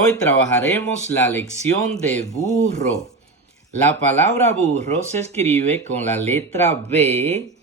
Hoy trabajaremos la lección de burro. La palabra burro se escribe con la letra B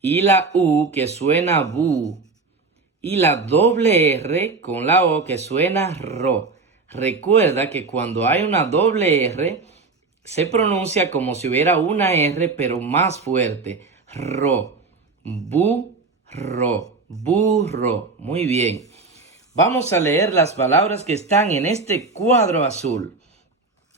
y la U que suena bu y la doble R con la O que suena ro. Recuerda que cuando hay una doble R se pronuncia como si hubiera una R pero más fuerte. Ro, burro, burro. Muy bien. Vamos a leer las palabras que están en este cuadro azul.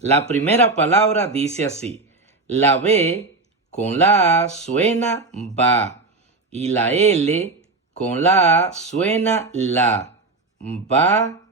La primera palabra dice así. La B con la A suena ba. Y la L con la A suena la. Bala.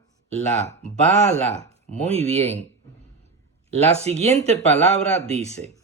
Muy bien. La siguiente palabra dice.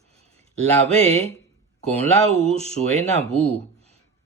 La B con la U suena bu.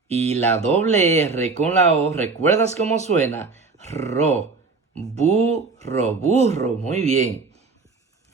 Y la doble R con la O, ¿recuerdas cómo suena? Ro, burro, burro. Muy bien.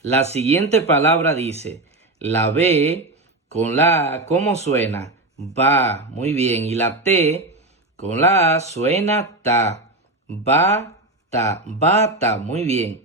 La siguiente palabra dice, la B con la A, ¿cómo suena? Ba. Muy bien. Y la T con la A suena ta. Bata. Muy bien.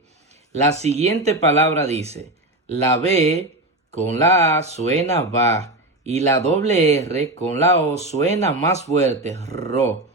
La siguiente palabra dice, la B con la A suena ba. Y la doble R con la O suena más fuerte. Ro.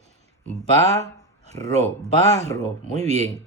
Barro. Muy bien.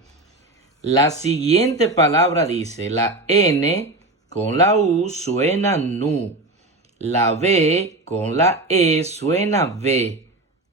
La siguiente palabra dice, la N con la U suena nu. La B con la E suena V.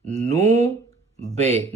Nube.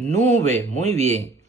Muy bien.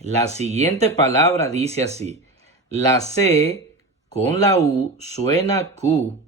La siguiente palabra dice así. La C con la U suena Q.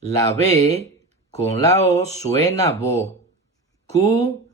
La B con la O suena bo. Cubo.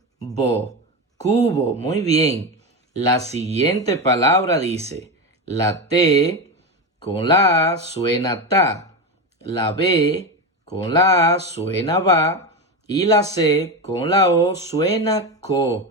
Muy bien. La siguiente palabra dice. La T con la A suena ta. La B con la A suena ba. Y la C con la O suena co.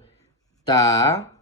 Tabaco.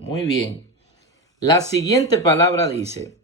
Muy bien. La siguiente palabra dice,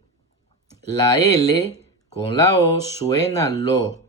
la L con la O suena lo.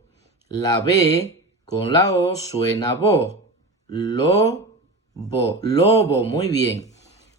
La B con la O suena bo. Lobo. Muy bien.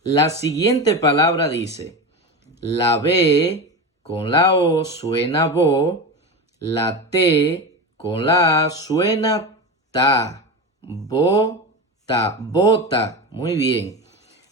La siguiente palabra dice, la B con la O suena bo. La T con la A suena ta. Bota. Muy bien.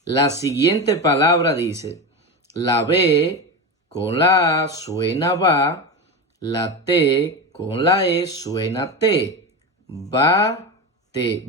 La siguiente palabra dice, la B con la A suena ba. La T con la E suena te. Bate.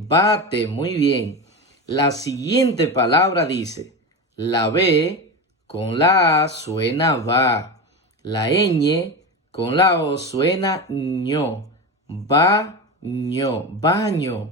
Muy bien. La siguiente palabra dice, la B con la A suena ba. La ñ con la O suena ño. Baño.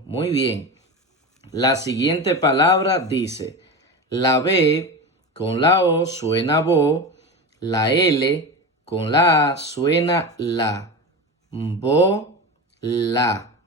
Muy bien. La siguiente palabra dice, la B con la O suena bo. La L con la A suena la.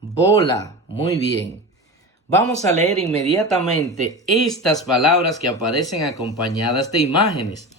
Bola. Muy bien. Vamos a leer inmediatamente estas palabras que aparecen acompañadas de imágenes.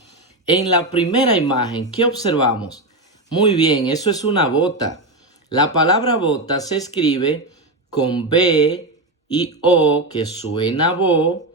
En la primera imagen, ¿qué observamos? Muy bien, eso es una bota. La palabra bota se escribe con B y O que suena bo,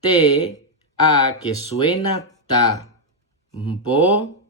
T, A que suena ta. Bota.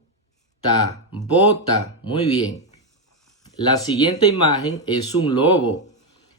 Muy bien. La siguiente imagen es un lobo.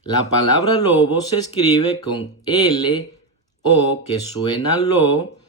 La palabra lobo se escribe con L, O que suena lo,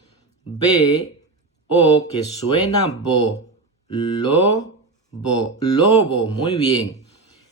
B, O que suena bo. Lobo. Muy bien.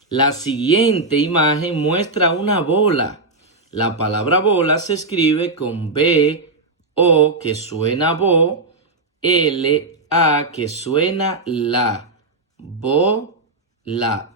La siguiente imagen muestra una bola. La palabra bola se escribe con B, O que suena bo, L, A que suena la. Bola.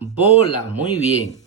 Muy bien.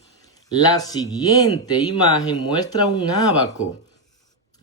La siguiente imagen muestra un abaco.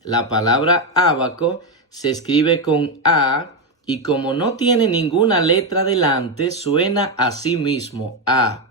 La palabra abaco se escribe con A y como no tiene ninguna letra delante, suena así mismo, A.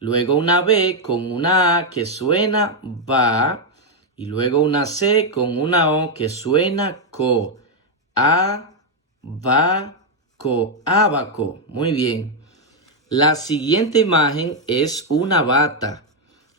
Luego una B con una A que suena ba. Y luego una C con una O que suena co. Abaco. Muy bien. La siguiente imagen es una bata.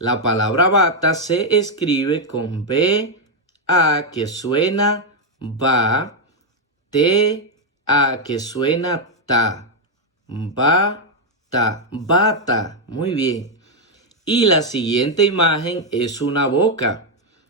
La palabra bata se escribe con B, A que suena ba, T, A que suena ta, bata, bata. Muy bien. Y la siguiente imagen es una boca.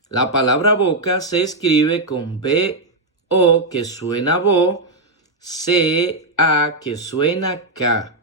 La palabra boca se escribe con B-O que suena bo, C-A que suena K.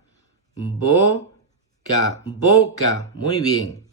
Boca, boca. Muy bien.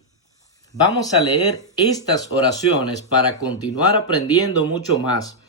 Vamos a leer estas oraciones para continuar aprendiendo mucho más.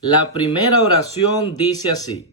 La primera oración dice así.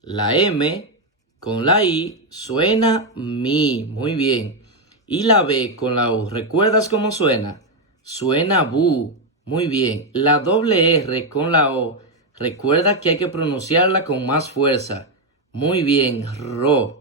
La M con la I suena mi. Muy bien. Y la B con la U, ¿recuerdas cómo suena? Suena bu. Muy bien. La doble R con la O, recuerda que hay que pronunciarla con más fuerza. Muy bien. Ro.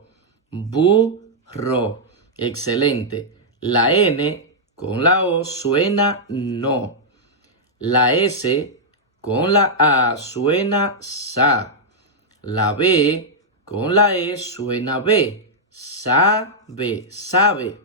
Bu, ro. Excelente. La N con la O suena no. La S con la A suena sa. La B con la E suena B. Sabe, sabe.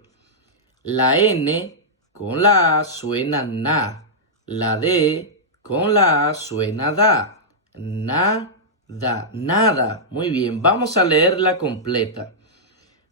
La N con la A suena na. La D con la A suena da. Nada, nada. Muy bien, vamos a leerla completa.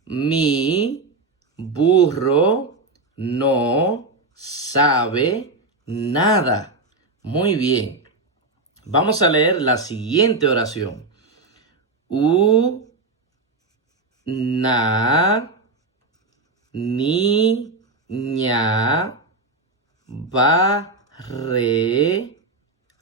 Mi burro no sabe nada. Muy bien. Vamos a leer la siguiente oración. Una niña barre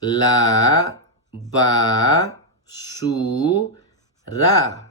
la basura.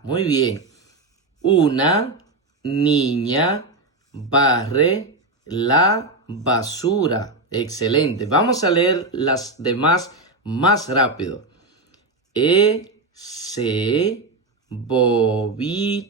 Muy bien. Una niña barre la basura. Excelente. Vamos a leer las demás más rápido. Ese bobito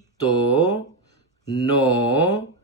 no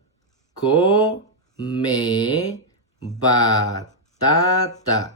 come batata.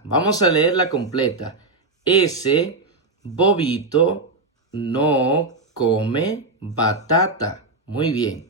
Vamos a leerla completa. Ese bobito no come batata. Muy bien.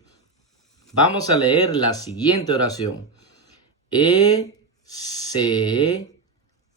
Vamos a leer la siguiente oración. Ese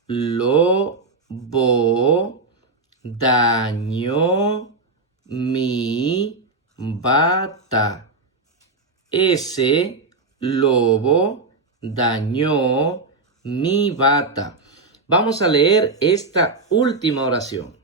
lobo dañó mi bata. Ese lobo dañó mi bata. Vamos a leer esta última oración.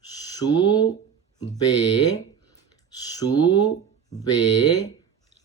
Sube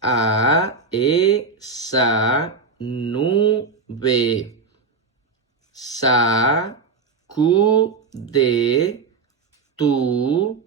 a esa nube. Sacude tu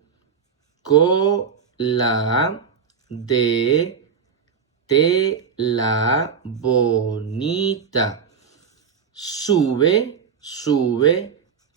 cola de tela bonita. Sube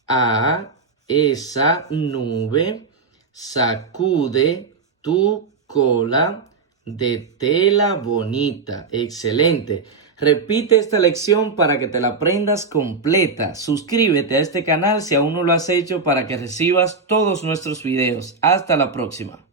a esa nube. Sacude tu cola de tela bonita. Excelente. Repite esta lección para que te la aprendas completa. Suscríbete a este canal si aún no lo has hecho para que recibas todos nuestros videos. Hasta la próxima.